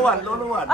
Lolo Juan.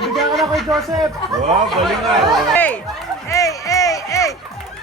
Bigyan ka na kay Joseph. Wow, galing nga. Hey! Hey! Hey! Hey!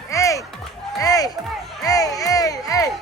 Hey! Hey! Hey! Hey! Hey!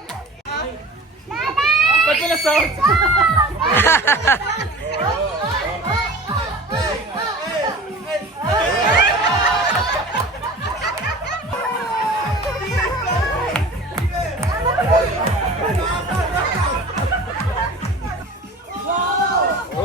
Ba't sila sound?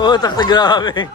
Oh, takta grabe.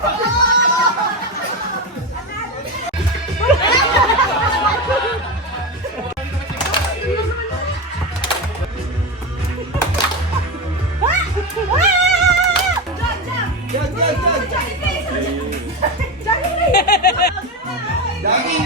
Daging!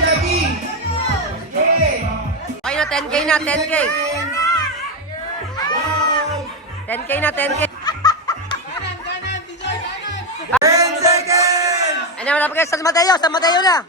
Okay na, 10K na, 10K. 10K na, 10K. 10 seconds! Ano, malapit kayo, San Mateo, San Mateo na.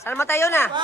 San Mateo na. 5,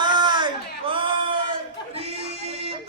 4, 3,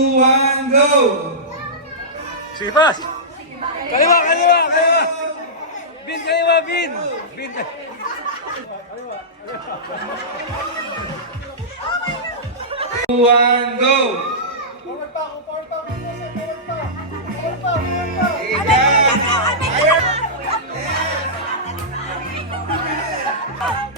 2, 1, go! Sipas. Kaliwa! Bin, kaliwa, Bin! Bin! 2, 1, go!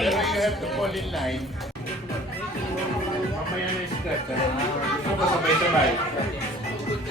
You have to fall in line. Mamaya na yung start. Sabay-sabay.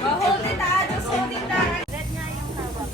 Hold it just hold it Red nga yung tawag.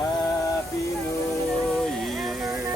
Happy New Year.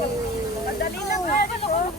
Madali lang. O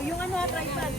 yung tripod.